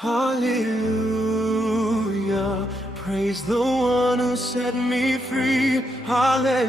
Hallelujah, praise the one who set me free. Hallelujah,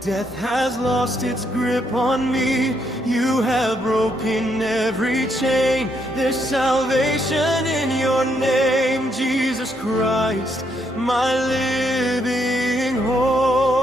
death has lost its grip on me. You have broken every chain. There's salvation in your name, Jesus Christ, my living hope.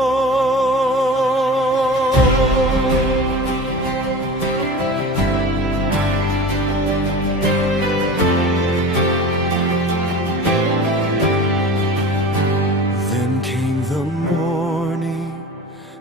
The morning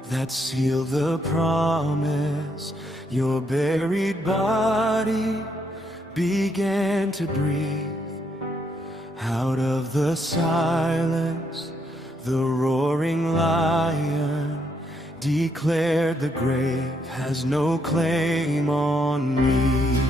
that sealed the promise, your buried body began to breathe. Out of the silence, the roaring lion declared the grave has no claim on me.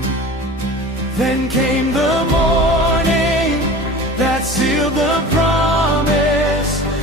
Then came the morning that sealed the promise.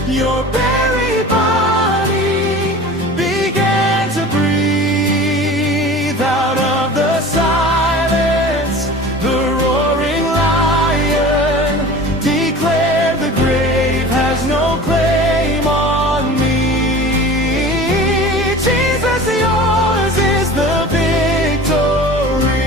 Your buried body began to breathe. Out of the silence, the roaring lion declared the grave has no claim on me. Jesus, yours is the victory.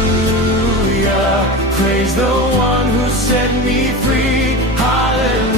Hallelujah, praise the one who set me free. Hallelujah,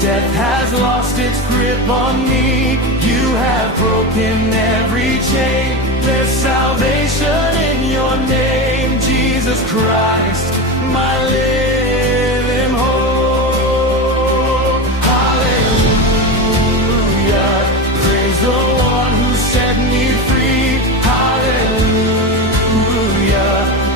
death has lost its grip on me. You have broken every chain. There's salvation in your name, Jesus Christ, my living hope. Hallelujah, praise the one who set me free. Hallelujah,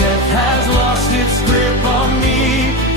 death has lost its grip on me.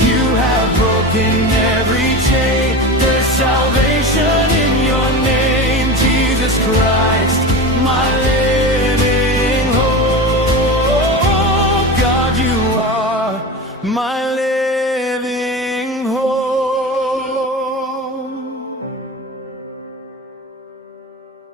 You have broken every chain. There's salvation in your name, Jesus Christ, my living hope. God, you are my living hope.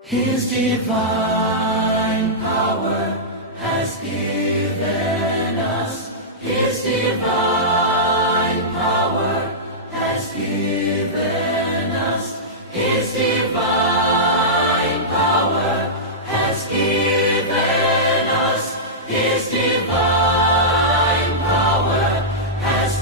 His divine power has given us. His divine power has given us. His divine power has given us. His divine power has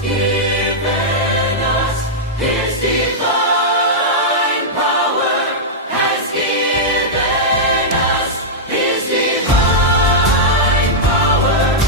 given us. His divine power has given us. His divine power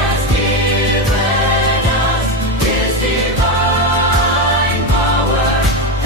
has given us. His divine power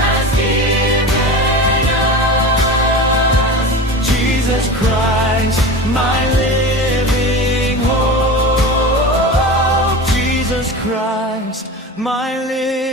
has given us. Jesus Christ, my living hope. Jesus Christ, my living